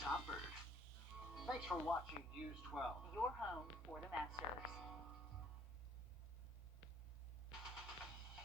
Top Bird. Thanks for watching News 12. Your home for the Masters.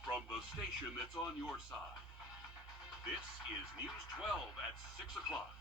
From the station that's on your side, this is News 12 at 6 o'clock.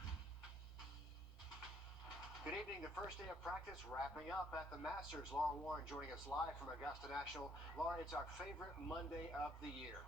Good evening. The first day of practice wrapping up at the Masters. Laura Warren joining us live from Augusta National. Laura, it's our favorite Monday of the year.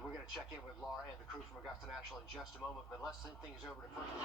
We're going to check in with Laura and the crew from Augusta National in just a moment, but let's send things over to First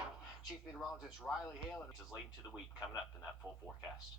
Chief Meteorologist Riley Hale. Which is leading to the week coming up in that full forecast.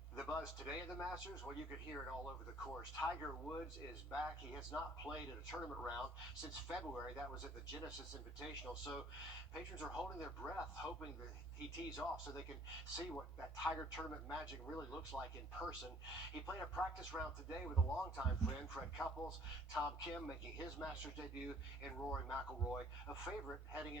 The buzz today at the Masters, well, you could hear it all over the course. Tiger Woods is back. He has not played at a tournament round since February. That was at the Genesis Invitational. So patrons are holding their breath, hoping that he tees off so they can see what that Tiger tournament magic really looks like in person. He played a practice round today with a longtime friend, Fred Couples, Tom Kim making his Masters debut, and Rory McIlroy, a favorite heading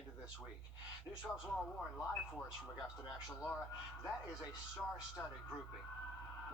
into this week. News 12's Laura Warren live for us from Augusta National. Laura, that is a star-studded grouping.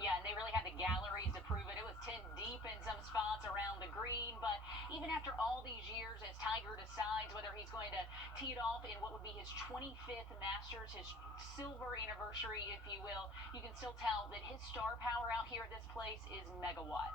Yeah, and they really had the galleries to prove it. It was 10 deep in some spots around the green, but even after all these years, as Tiger decides whether he's going to tee it off in what would be his 25th Masters, his silver anniversary, if you will, you can still tell that his star power out here at this place is megawatt.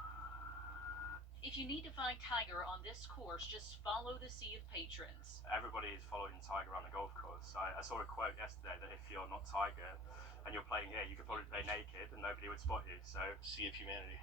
If you need to find Tiger on this course, just follow the sea of patrons. Everybody is following Tiger on the golf course. I saw a quote yesterday that if you're not Tiger and you're playing here, you could probably play naked and nobody would spot you. So, sea of humanity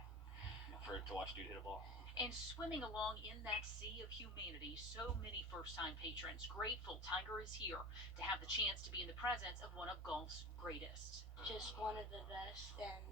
to watch dude hit a ball. And swimming along in that sea of humanity, so many first-time patrons grateful Tiger is here to have the chance to be in the presence of one of golf's greatest. Just one of the best, and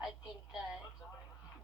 I think that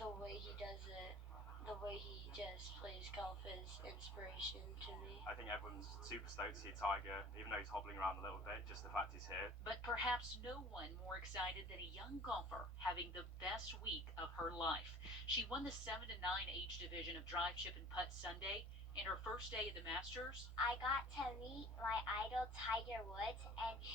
the way he does it, the way he just plays golf is inspiration to me. I think everyone's super stoked to see Tiger, even though he's hobbling around a little bit, just the fact he's here. But perhaps no one more excited than a young golfer having the best week of her life. She won the 7 to 9 age division of drive, chip, and putt Sunday. In her first day at the Masters, I got to meet my idol Tiger Woods, and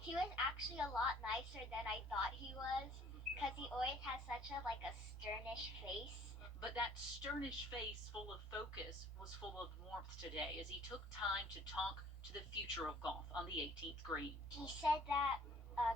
he was actually a lot nicer than I thought he was, because he always has such a sternish face. But that sternish face full of focus was full of warmth today as he took time to talk to the future of golf on the 18th green. He said that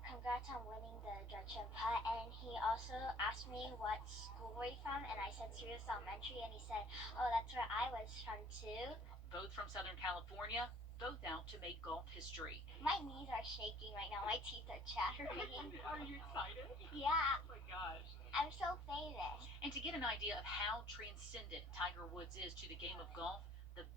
congrats on winning the drive, chip, putt, and he also asked me what school were you from, and I said Sirius Elementary, and he said, oh, that's where I was from too. Both from Southern California, both out to make golf history. My knees are shaking right now. My teeth are chattering. Are you excited? Yeah. Oh my gosh. I'm so famous. And to get an idea of how transcendent Tiger Woods is to the game of golf, the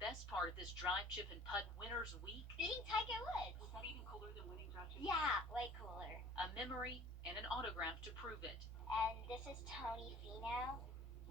best part of this drive, chip, and putt winners week. Beating Tiger Woods. Was that even cooler than winning drive, chip? Yeah, way cooler. A memory and an autograph to prove it. And this is Tony Finau.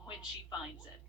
When she finds it.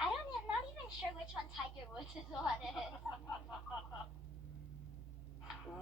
I'm not even sure which one Tiger Woods is what it is.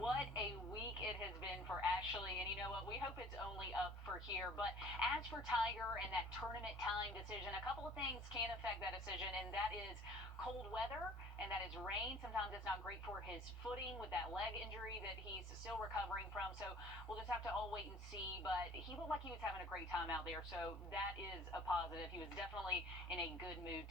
What a week it has been for Ashley, and you know what, we hope it's only up for here. But as for Tiger and that tournament time decision, a couple of things can affect that decision, and that is cold weather and that is rain. Sometimes it's not great for his footing with that leg injury that he's still recovering from, so we'll just have to all wait and see. But he looked like he was having a great time out there, so that is a positive. He was definitely in a good mood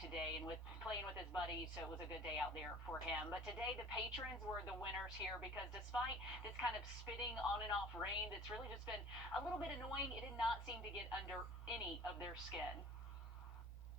today and with playing with his buddies, so it was a good day out there for him. But today the patrons were the winners here, because despite this kind of spitting on and off rain that's really just been a little bit annoying, it did not seem to get under any of their skin.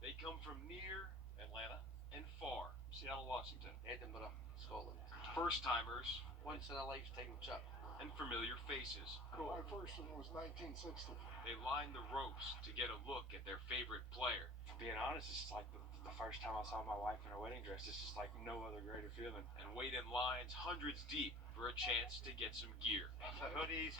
They come from near Atlanta and far, Seattle, Washington, Edinburgh, Scotland. first-timers, Once in a lifetime trip. and familiar faces. My first one was 1960. They line the ropes to get a look at their favorite player. Being honest, it's like the first time I saw my wife in her wedding dress. It's just like no other greater feeling. And wait in lines hundreds deep for a chance to get some gear. So hoodies,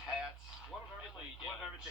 hats, One of everything.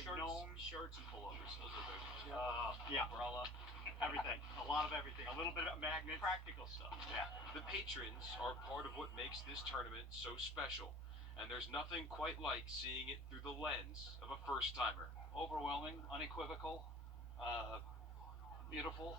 shirts, Gnomes, shirts, and pullovers. Those are big. umbrella, everything. A lot of everything. A little bit of magnets. Practical stuff. Yeah. The patrons are part of what makes this tournament so special. And there's nothing quite like seeing it through the lens of a first-timer. Overwhelming, unequivocal, beautiful.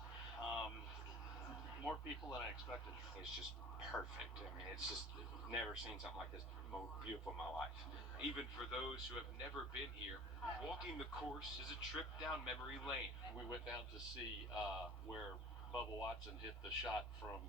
More people than I expected. It's just perfect. I mean, it's just never seen something like this more beautiful in my life. Even for those who have never been here, walking the course is a trip down memory lane. We went down to see where Bubba Watson hit the shot from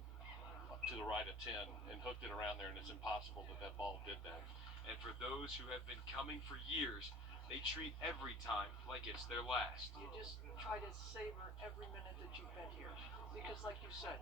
to the right of 10 and hooked it around there, and it's impossible that ball did that. And for those who have been coming for years, they treat every time like it's their last. You just try to savor every minute that you've been here, because like you said,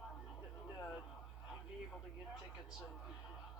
be able to get tickets and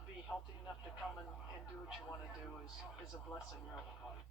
be healthy enough to come and do what you want to do is a blessing, really.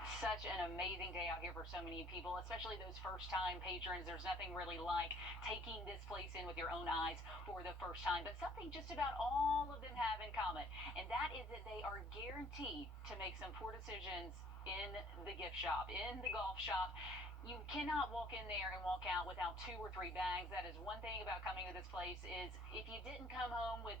Such an amazing day out here for so many people, especially those first-time patrons. There's nothing really like taking this place in with your own eyes for the first time, but something just about all of them have in common, and that is that they are guaranteed to make some poor decisions in the gift shop, in the golf shop. You cannot walk in there and walk out without 2 or 3 bags. That is one thing about coming to this place, is if you didn't come home with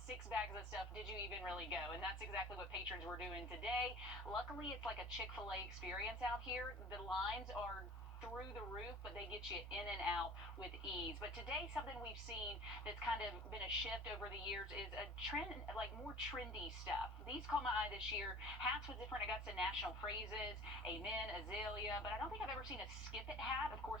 6 bags of stuff, did you even really go? And that's exactly what patrons were doing today. Luckily, it's like a Chick-fil-A experience out here. The lines are through the roof, but they get you in and out with ease. But today, something we've seen that's kind of been a shift over the years is a trend, like more trendy stuff. These caught my eye this year. Hats with different Augusta National phrases, amen, azalea, but I don't think I've ever seen a skip it hat. Of course,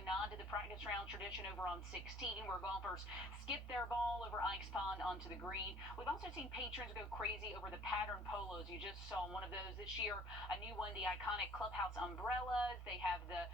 a nod to the practice round tradition over on 16, where golfers skip their ball over ice pond onto the green. We've also seen patrons go crazy over the pattern polos. You just saw one of those this year, a new one, the iconic clubhouse umbrellas. They have the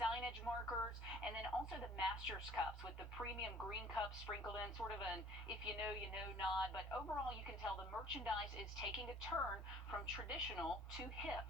signage markers, and then also the Masters cups with the premium green cups sprinkled in, sort of an if you know, you know nod. But overall, you can tell the merchandise is taking a turn from traditional to hip.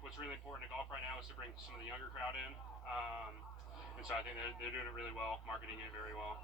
What's really important to golf right now is to bring some of the younger crowd in, and so I think they're doing it really well, marketing it very well.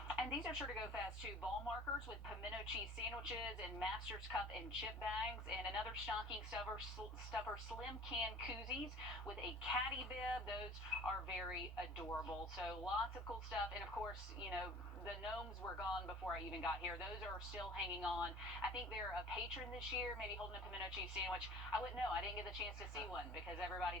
And these are sure to go fast too. Ball markers with pimento cheese sandwiches and Masters cup and chip bags, and another stocking stuffer slim can koozies with a caddy bib. Those are very adorable. So lots of cool stuff. And of course, you know, the gnomes were gone before I even got here. Those are still hanging on. I think they're a patron this year, maybe holding a pimento cheese sandwich. I wouldn't know. I didn't get the chance to see one because everybody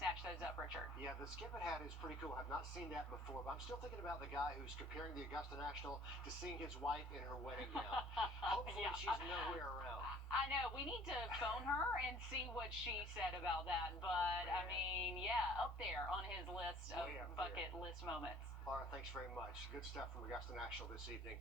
snatched those up, Richard. Yeah, the skip it hat is pretty cool. I've not seen that before, but I'm still thinking about the guy who's comparing the Augusta National to seeing his wife in her wedding gown. Hopefully Yeah. she's nowhere around. I know. We need to phone her and see what she said about that. But, I mean, yeah, up there on his list of bucket list moments. Laura, thanks very much. Good stuff from Augusta National this evening.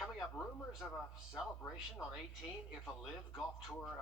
Coming up, rumors of a celebration on 18 if a Live Golf Tour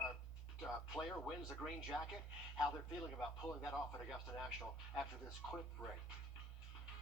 player wins the green jacket. How they're feeling about pulling that off at Augusta National after this quick break.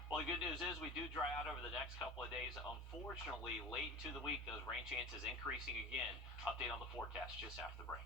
Well, the good news is we do dry out over the next couple of days. Unfortunately, late into the week, those rain chances increasing again. Update on the forecast just after the break.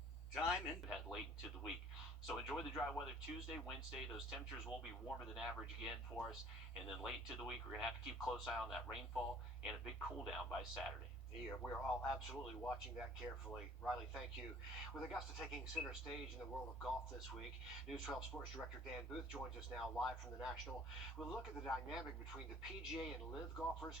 Time and head late into the week. So enjoy the dry weather Tuesday, Wednesday. Those temperatures will be warmer than average again for us. And then late into the week, we're going to have to keep a close eye on that rainfall and a big cool down by Saturday. Yeah, we're all absolutely watching that carefully. Riley, thank you. With Augusta taking center stage in the world of golf this week, News 12 Sports Director Dan Booth joins us now live from the National. We'll look at the dynamic between the PGA and Live golfers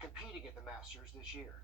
competing at the Masters this year.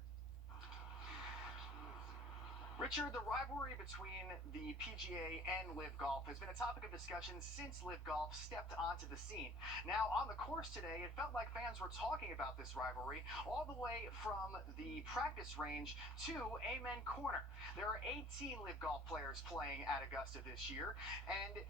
Richard, the rivalry between the PGA and Live Golf has been a topic of discussion since Live Golf stepped onto the scene. Now, on the course today, it felt like fans were talking about this rivalry all the way from the practice range to Amen Corner. There are 18 Live Golf players playing at Augusta this year, and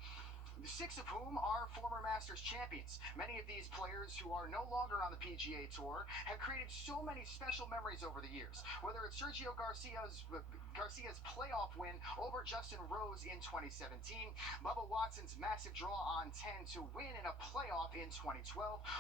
6 of whom are former Masters champions. Many of these players who are no longer on the PGA Tour have created so many special memories over the years. Whether it's Sergio Garcia's playoff win over Justin Rose in 2017, Bubba Watson's massive draw on 10 to win in a playoff in 2012,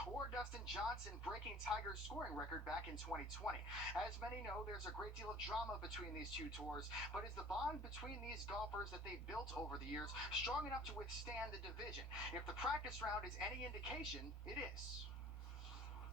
or Dustin Johnson breaking Tiger's scoring record back in 2020. As many know, there's a great deal of drama between these two tours, but is the bond between these golfers that they've built over the years strong enough to withstand the division? If the practice round is any indication, it is.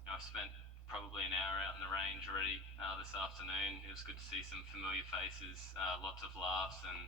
I've spent probably an hour out in the range already this afternoon. It was good to see some familiar faces, lots of laughs and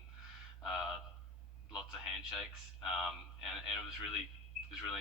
lots of handshakes, and it was really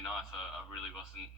nice. I really wasn't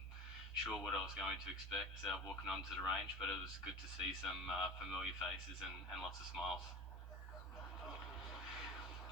sure what I was going to expect walking onto the range, but it was good to see some familiar faces and lots of smiles.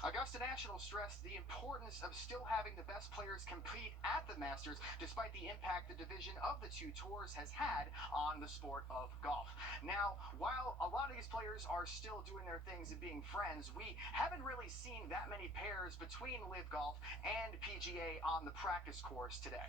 Augusta National stressed the importance of still having the best players compete at the Masters, despite the impact the division of the two tours has had on the sport of golf. Now, while a lot of these players are still doing their things and being friends, we haven't really seen that many pairs between Live Golf and PGA on the practice course today.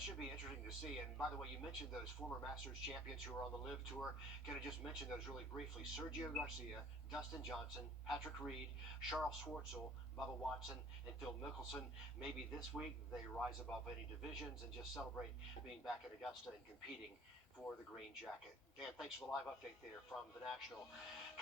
that should be interesting to see. And by the way, you mentioned those former Masters champions who are on the Live Tour. Can I just mention those really briefly? Sergio Garcia, Dustin Johnson, Patrick Reed, Charles Schwartzel, Bubba Watson, and Phil Mickelson. Maybe this week they rise above any divisions and just celebrate being back at Augusta and competing for the green jacket. Dan, thanks for the live update there from the National.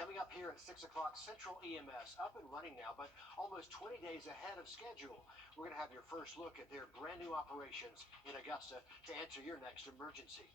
Coming up here at 6 o'clock, Central EMS up and running now, but almost 20 days ahead of schedule. We're going to have your first look at their brand new operations in Augusta to answer your next emergency.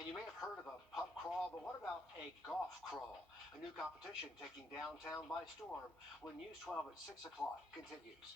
And you may have heard of a pub crawl, but what about a golf crawl? A new competition taking downtown by storm when News 12 at 6 o'clock continues.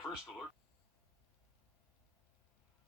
First alert.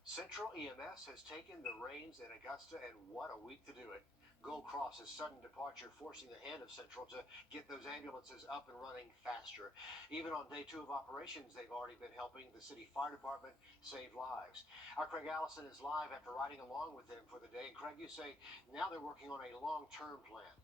Central EMS has taken the reins in Augusta, and what a week to do it. Gold Cross's sudden departure forcing the hand of Central to get those ambulances up and running faster. Even on day 2 of operations, they've already been helping the city fire department save lives. Our Craig Allison is live after riding along with them for the day. And Craig, you say now they're working on a long-term plan.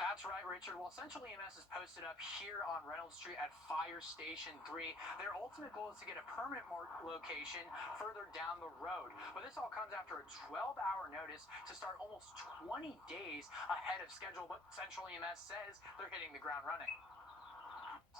That's right, Richard. Well, Central EMS is posted up here on Reynolds Street at Fire Station 3. Their ultimate goal is to get a permanent location further down the road. But this all comes after a 12-hour notice to start almost 20 days ahead of schedule. But Central EMS says they're hitting the ground running.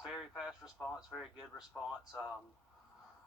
Very fast response, very good response.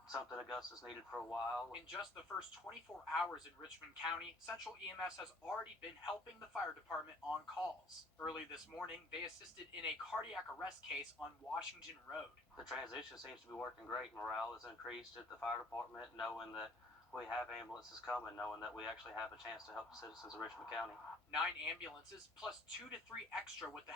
Something Augusta's needed for a while. In just the first 24 hours in Richmond County, Central EMS has already been helping the fire department on calls. Early this morning, they assisted in a cardiac arrest case on Washington Road. The transition seems to be working great. Morale has increased at the fire department, knowing that we have ambulances coming, knowing that we actually have a chance to help the citizens of Richmond County. 9 ambulances plus 2 to 3 extra with the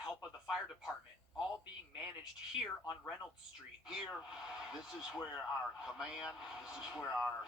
help of the fire department, all being managed here on Reynolds Street. Here, this is where our command, this is where our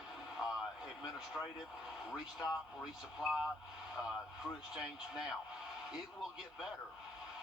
administrative, restock, resupply, crew exchange. Now, it will get better.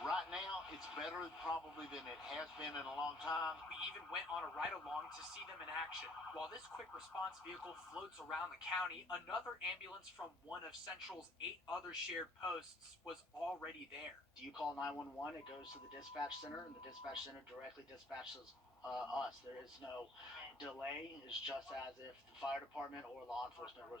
Right now, it's better probably than it has been in a long time. We even went on a ride-along to see them in action. While this quick response vehicle floats around the county, another ambulance from one of Central's 8 other shared posts was already there. Do you call 911? It goes to the dispatch center, and the dispatch center directly dispatches us. There is no delay. It's just as if the fire department or law enforcement was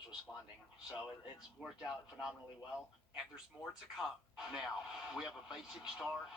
responding. So it's worked out phenomenally well. And there's more to come. Now, we have a basic start.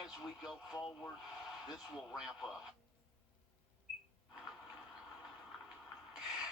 As we go forward, this will ramp up.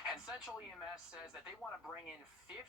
And Central EMS says that they want to bring in 15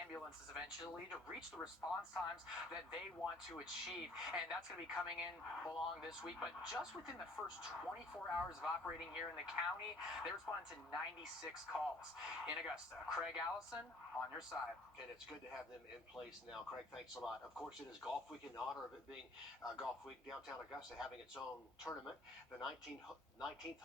ambulances eventually to reach the response times that they want to achieve. And that's going to be coming in along this week. But just within the first 24 hours of operating here in the county, they responded to 96 calls. In Augusta, Craig Allison on your side. And it's good to have them in place now. Craig, thanks a lot. Of course, it is Golf Week in honor of it being Golf Week. Downtown Augusta having its own tournament. The 19th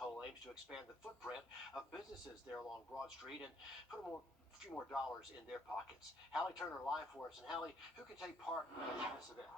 hole aims to expand the footprint of businesses there along Broad Street and put a few more dollars in their pockets. Hallie Turner live for us. And Hallie, who can take part in this event?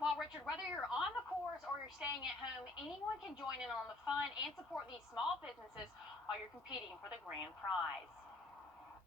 Well, Richard, whether you're on the course or you're staying at home, anyone can join in on the fun and support these small businesses while you're competing for the grand prize.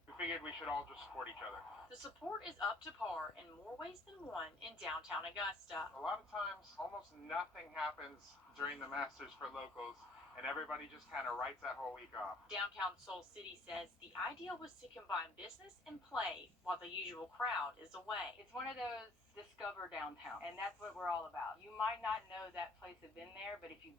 We figured we should all just support each other. The support is up to par in more ways than one in downtown Augusta. A lot of times, almost nothing happens during the Masters for locals, and everybody just kind of writes that whole week off. Downtown Soul City says the idea was to combine business and play while the usual crowd is away. It's one of those discover downtown, and that's what we're all about. You might not know that place have been there, but if you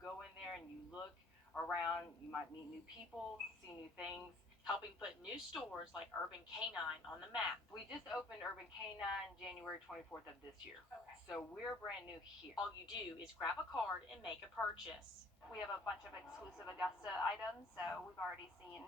go in there and you look around, you might meet new people, see new things. Helping put new stores like Urban Canine on the map. We just opened Urban Canine January 24th of this year. Okay. So we're brand new here. All you do is grab a card and make a purchase. We have a bunch of exclusive Augusta items, so we've already seen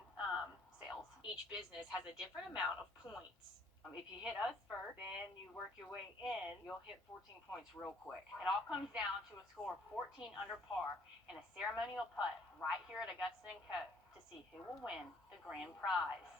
sales. Each business has a different amount of points. If you hit us first, then you work your way in, you'll hit 14 points real quick. It all comes down to a score of 14 under par and a ceremonial putt right here at Augusta & Co. to see who will win the grand prize.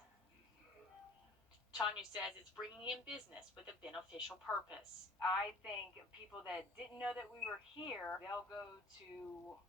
Tanya says it's bringing in business with a beneficial purpose. I think people that didn't know that we were here, they'll go to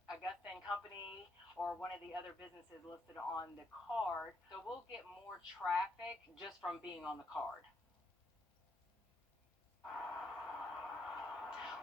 Augusta & Company or one of the other businesses listed on the card. So we'll get more traffic just from being on the card.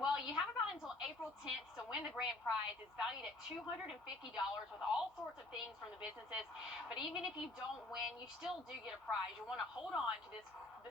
Well, you have about until April 10th to win the grand prize. It's valued at $250 with all sorts of things from the businesses. But even if you don't win, you still do get a prize. You want to hold on to this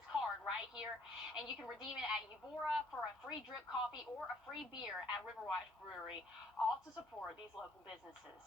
card right here, and you can redeem it at Eubora for a free drip coffee or a free beer at Wrdw, all to support these local businesses.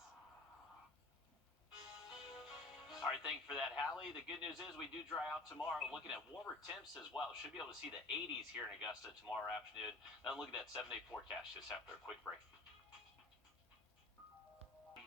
All right, thank you for that, Hallie. The good news is we do dry out tomorrow. Looking at warmer temps as well. Should be able to see the 80s here in Augusta tomorrow afternoon. Now look at that 7-day forecast just after a quick break.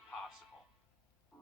Possible.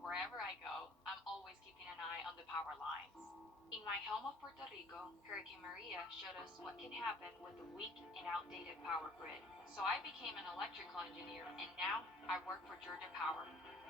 Wherever I go, I'm always keeping an eye on the power lines. In my home of Puerto Rico, Hurricane Maria showed us what can happen with a weak and outdated power grid. So I became an electrical engineer, and now I work for Wrdw.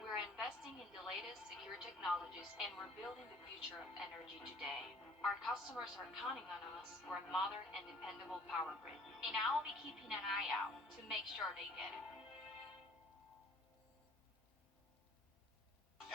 We're investing in the latest secure technologies, and we're building the future of energy today. Our customers are counting on us for a modern and dependable power grid, and I'll be keeping an eye out to make sure they get it.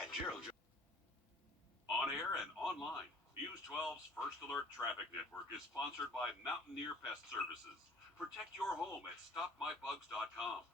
At Gerald. On air and online, News 12's First Alert Traffic Network is sponsored by Mountaineer Pest Services. Protect your home at StopMyBugs.com.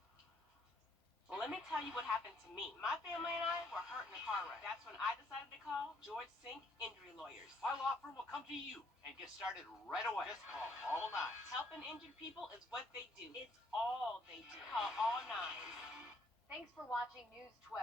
Well, let me tell you what happened to me. My family and I were hurt in a car wreck. That's when I decided to call George Sink Injury Lawyers. My law firm will come to you and get started right away. Just call all nines. Helping injured people is what they do. It's all they do. Call all nines. Thanks for watching News 12,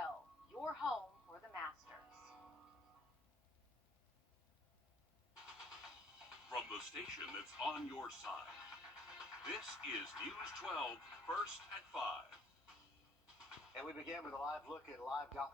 your home for the Masters. From the station that's on your side, this is News 12, First at 5. And we begin with a live look at live golf.